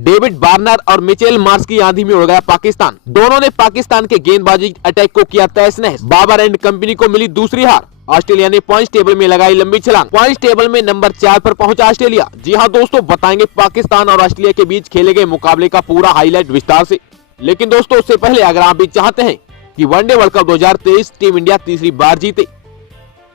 David Warner और Mitchell Marsh की आंधी में उड़ गया पाकिस्तान। दोनों ने पाकिस्तान के गेंदबाजी अटैक को किया तहस-नहस। बाबर एंड कंपनी को मिली दूसरी हार। ऑस्ट्रेलिया ने पॉइंट्स टेबल में लगाई लंबी छलांग। पॉइंट्स टेबल में नंबर 4 पर पहुंचा ऑस्ट्रेलिया। जी हां दोस्तों, बताएंगे पाकिस्तान और ऑस्ट्रेलिया के बीच खेले गए मुकाबले का पूरा हाईलाइट विस्तार से। लेकिन दोस्तों, उससे पहले अगर आप भी चाहते हैं कि one day world cup 2023 team India तीसरी बार जीते,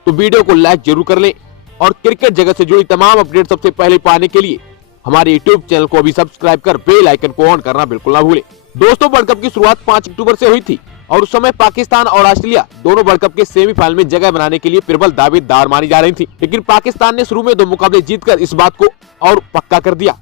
तो वीडियो को लाइक जरूर कर लें और क्रिकेट जगत से जुड़ी तमाम अपडेट सबसे पहले पाने के लिए हमारे यूट्यूब चैनल को भी सब्सक्राइब कर बेल आइकन को ऑन करना बिल्कुल ना भूलें। दोस्तों, वर्ल्ड कप की शुरुआत 5 अक्टूबर से हुई थी और उस समय पाकिस्तान और ऑस्ट्रेलिया दोनों वर्ल्ड कप के सेमीफाइनल में जगह बनाने के लिए प्रबल दावेदार मानी जा रही थी। लेकिन पाकिस्तान ने शुरू में 2 मुकाबले जीतकर इस बात को और पक्का कर दिया।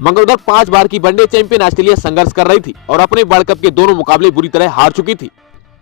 मगर उधर 5 बार की वनडे चैंपियन ऑस्ट्रेलिया संघर्ष कर रही थी और अपने वर्ल्ड कप के दोनों मुकाबले बुरी तरह हार चुकी थी।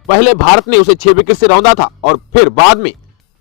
पहले भारत ने उसे 6 विकेट से रौंदा था और फिर बाद में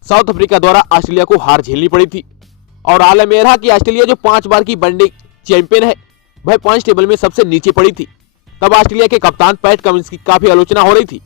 साउथ अफ्रीका द्वारा ऑस्ट्रेलिया को हार झेलनी पड़ी थी। और आलम यह रहा कि ऑस्ट्रेलिया जो 5 बार की वनडे चैंपियन है, वह पॉइंट्स टेबल में सबसे नीचे पड़ी थी। तब ऑस्ट्रेलिया के कप्तान पैट कमिंस की काफी आलोचना हो रही थी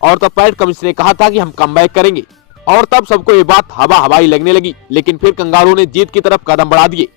और तब पैट कमिंस ने कहा था कि हम कमबैक करेंगे और तब सबको ये बात हवाई लगने लगी। लेकिन फिर कंगारू ने जीत की तरफ कदम बढ़ा दिए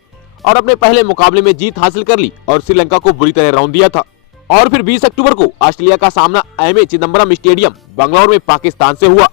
और अपने पहले मुकाबले में जीत हासिल कर ली और श्रीलंका को बुरी तरह रौंद दिया था। और फिर 20 अक्टूबर को ऑस्ट्रेलिया का सामना एमए चिदंबरम स्टेडियम बंगलौर में पाकिस्तान से हुआ।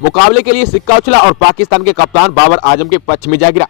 मुकाबले के लिए सिक्का उछला और पाकिस्तान के कप्तान बाबर आजम के पक्ष में जा गिरा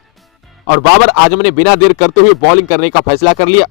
और बाबर आजम ने बिना देर करते हुए बॉलिंग करने का फैसला कर लिया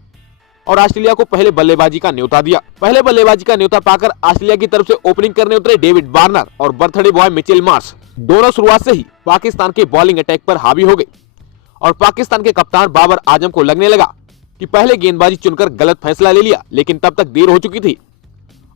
और ऑस्ट्रेलिया को पहले बल्लेबाजी का न्योता दिया। पहले बल्लेबाजी का न्योता पाकर ऑस्ट्रेलिया की तरफ से ओपनिंग करने उतरे डेविड वार्नर और बर्थडे बॉय मिचेल मार्श। दोनों शुरुआत से ही पाकिस्तान के बॉलिंग अटैक पर हावी हो गए और पाकिस्तान के कप्तान बाबर आजम को लगने लगा कि पहले गेंदबाजी चुनकर गलत फैसला ले लिया। लेकिन तब तक देर हो चुकी थी।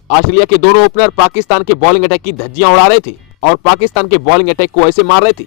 ऑस्ट्रेलिया के दोनों ओपनर पाकिस्तान के बॉलिंग अटैक की धज्जियां उड़ा रहे थे और पाकिस्तान के बॉलिंग अटैक को ऐसे मार रहे थे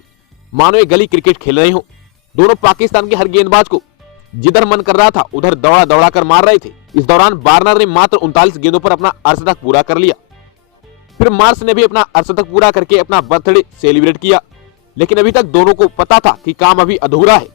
मानो ये गली क्रिकेट खेल रहे हो। दोनों पाकिस्तान के हर गेंदबाज को जिधर मन कर रहा था उधर दौड़ा कर मार रहे थे। इस दौरान वार्नर ने मात्र 39 गेंदों पर अपना अर्धशतक पूरा कर लिया। फिर मार्श ने भी अपना अर्धशतक पूरा करके अपना बर्थडे सेलिब्रेट किया। लेकिन अभी तक दोनों को पता था कि काम अभी अधूरा है।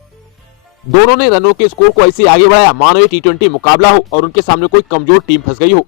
दोनों ने रनों के स्कोर को ऐसे आगे बढ़ाया मानो ये T20 मुकाबला हो और उनके सामने कोई कमजोर टीम फंस गई हो।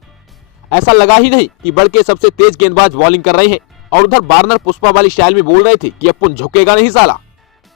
ऐसा लगा ही नहीं कि बल्कि के सबसे तेज गेंदबाज बॉलिंग कर रहे हैं और उधर वार्नर पुष्पा वाली स्टाइल में बोल रहे थे कि अपन झुकेगा नहीं साला।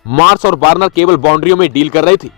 मार्श और वार्नर केवल बाउंड्रियों में डील कर रहे थे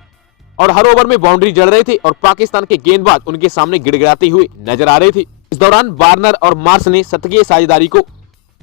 और हर ओवर में बाउंड्री जड़ रहे थे और पाकिस्तान के गेंदबाज उनके सामने गिड़गिड़ाते हुए नजर आ रहे थे। इस दौरान वार्नर और मार्श ने शतकीय साझेदारी को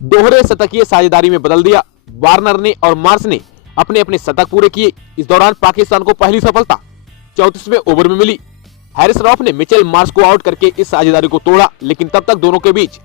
दोहरे शतकीय साझेदारी में बदल दिया। वार्नर ने और मार्श ने अपने अपने शतक पूरे किए। इस दौरान पाकिस्तान को पहली सफलता 34वें ओवर में मिली। हैरिस रॉफ ने मिचेल मार्श को आउट करके इस साझेदारी को तोड़ा। लेकिन तब तक दोनों के बीच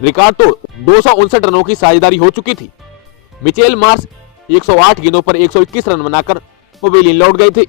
रिकॉर्ड तोड़ 259 रनों की साझेदारी हो चुकी थी। मिचेल मार्श 108 गेंदों पर 121 रन बनाकर पवेलियन लौट गए थे।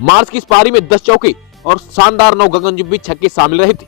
मार्श की इस पारी में 10 चौके और शानदार 9 गगनचुंबी छक्के शामिल रहे थे।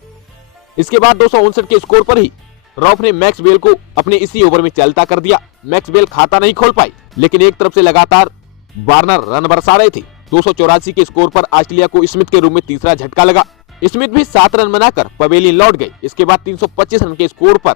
इसके बाद 259 के स्कोर पर ही रॉफ ने मैक्सवेल को अपने इसी ओवर में चलता कर दिया। मैक्सवेल खाता नहीं खोल पाई, लेकिन एक तरफ से लगातार वार्नर रन बरसा रहे थे। 284 के स्कोर पर ऑस्ट्रेलिया को स्मिथ के रूप में तीसरा झटका लगा। स्मिथ भी 7 रन बनाकर पवेलियन लौट गए। इसके बाद 325 रन के स्कोर पर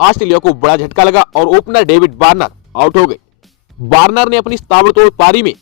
ऑस्ट्रेलिया को बड़ा झटका लगा और ओपनर डेविड वार्नर आउट हो गए। वार्नर ने अपनी ताबड़तोड़ पारी में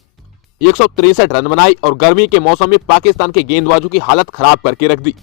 163 रन बनाए और गर्मी के मौसम में पाकिस्तान के गेंदबाजों की हालत खराब करके रख दी।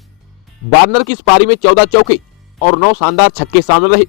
वार्नर की इस पारी में 14 चौके और 9 शानदार छक्के शामिल रहे।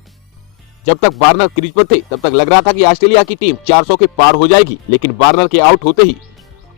जब तक वार्नर क्रीज पर थे तब तक लग रहा था कि ऑस्ट्रेलिया की टीम 400 के पार हो जाएगी। लेकिन वार्नर के आउट होते ही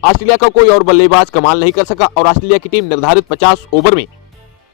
ऑस्ट्रेलिया का कोई और बल्लेबाज कमाल नहीं कर सका और ऑस्ट्रेलिया की टीम निर्धारित 50 ओवर में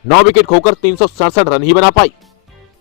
9 विकेट खोकर 367 रन ही बना पाई।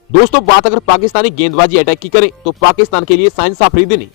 दोस्तों, बात अगर पाकिस्तानी गेंदबाजी अटैक की करें तो पाकिस्तान के लिए साइंस अफरीदी ने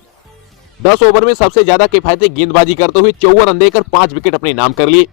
10 ओवर में सबसे ज्यादा किफायती गेंदबाजी करते हुए 54 रन देकर 5 विकेट अपने नाम कर लिए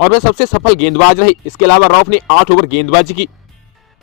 और वे सबसे सफल गेंदबाज रहे। इसके अलावा रॉफ ने 8 ओवर गेंदबाजी की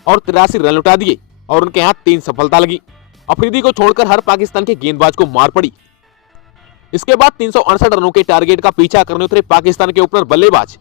और 83 रन लौटा दिए और उनके हाथ 3 सफलता लगी। अफरीदी को छोड़कर हर पाकिस्तान के गेंदबाज को मार पड़ी। इसके बाद 368 रनों के टारगेट का पीछा करने उतरे पाकिस्तान के ओपनर बल्लेबाज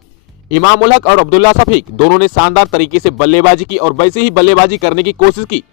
इमाम उल हक और अब्दुल्ला शफीक। दोनों ने शानदार तरीके से बल्लेबाजी की और वैसे ही बल्लेबाजी करने की कोशिश की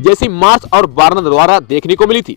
जैसी मार्श और वार्नर द्वारा देखने को मिली थी।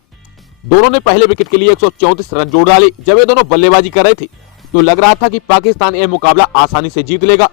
दोनों ने पहले विकेट के लिए 134 रन जोड़ डाले। जब ये दोनों बल्लेबाजी कर रहे थे तो लग रहा था कि पाकिस्तान यह मुकाबला आसानी से जीत लेगा।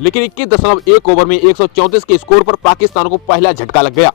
लेकिन 21.1 ओवर में 134 के स्कोर पर पाकिस्तान को पहला झटका लग गया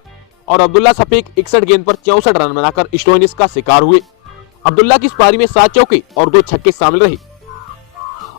और अब्दुल्ला शफीक 61 गेंद पर 64 रन बनाकर स्टोइनिस का शिकार हुए। अब्दुल्ला की इस पारी में 7 चौके और 2 छक्के शामिल रहे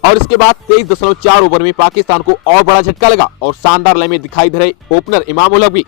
और इसके बाद 23.4 ओवर में पाकिस्तान को और बड़ा झटका लगा और शानदार लय में दिखाई दे रहे ओपनर इमाम उल हक भी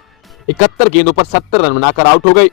71 गेंदों पर 70 रन बनाकर आउट हो गए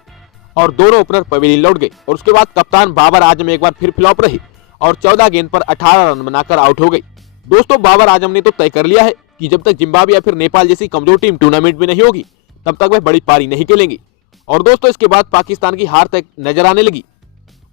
और दोनों ओपनर पवेलियन लौट गए। और उसके बाद कप्तान बाबर आजम एक बार फिर फ्लॉप रहे और 14 गेंद पर 18 रन बनाकर आउट हो गए। दोस्तों बाबर आजम ने तो तय कर लिया है कि जब तक जिम्बाब्वे या फिर नेपाल जैसी कमजोर टीम टूर्नामेंट में नहीं होगी तब तक वह बड़ी पारी नहीं खेलेंगी। और दोस्तों इसके बाद पाकिस्तान की हार तक नजर आने लगी।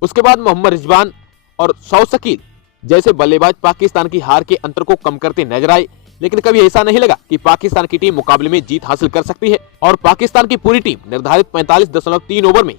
उसके बाद मोहम्मद रिजवान और सौद शकील जैसे बल्लेबाज पाकिस्तान की हार के अंतर को कम करते नजर आए, लेकिन कभी ऐसा नहीं लगा कि पाकिस्तान की टीम मुकाबले में जीत हासिल कर सकती है। और पाकिस्तान की पूरी टीम निर्धारित 45.3 ओवर में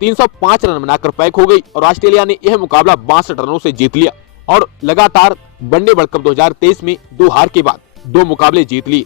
305 रन बनाकर पैक हो गई और ऑस्ट्रेलिया ने यह मुकाबला 62 रनों से जीत लिया और लगातार वनडे वर्ल्ड कप 2023 में 2 हार के बाद 2 मुकाबले जीत लिए।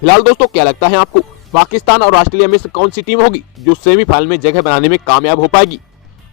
फिलहाल दोस्तों क्या लगता है आपको, पाकिस्तान और ऑस्ट्रेलिया में से कौन सी टीम होगी जो सेमीफाइनल में जगह बनाने में कामयाब हो पाएगी?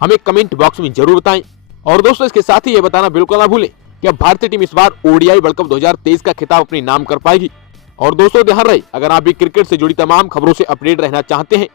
हमें कमेंट बॉक्स में जरूर बताएं। और दोस्तों इसके साथ ही ये बताना बिल्कुल ना भूलें कि अब भारतीय टीम इस बार ओडीआई वर्ल्ड कप 2023 का खिताब अपने नाम कर पाएगी। और दोस्तों ध्यान रहे, अगर आप भी क्रिकेट से जुड़ी तमाम खबरों से अपडेट रहना चाहते हैं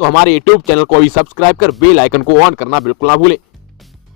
तो हमारे यूट्यूब चैनल को भी सब्सक्राइब कर बेल आइकन को ऑन करना बिल्कुल ना भूलें।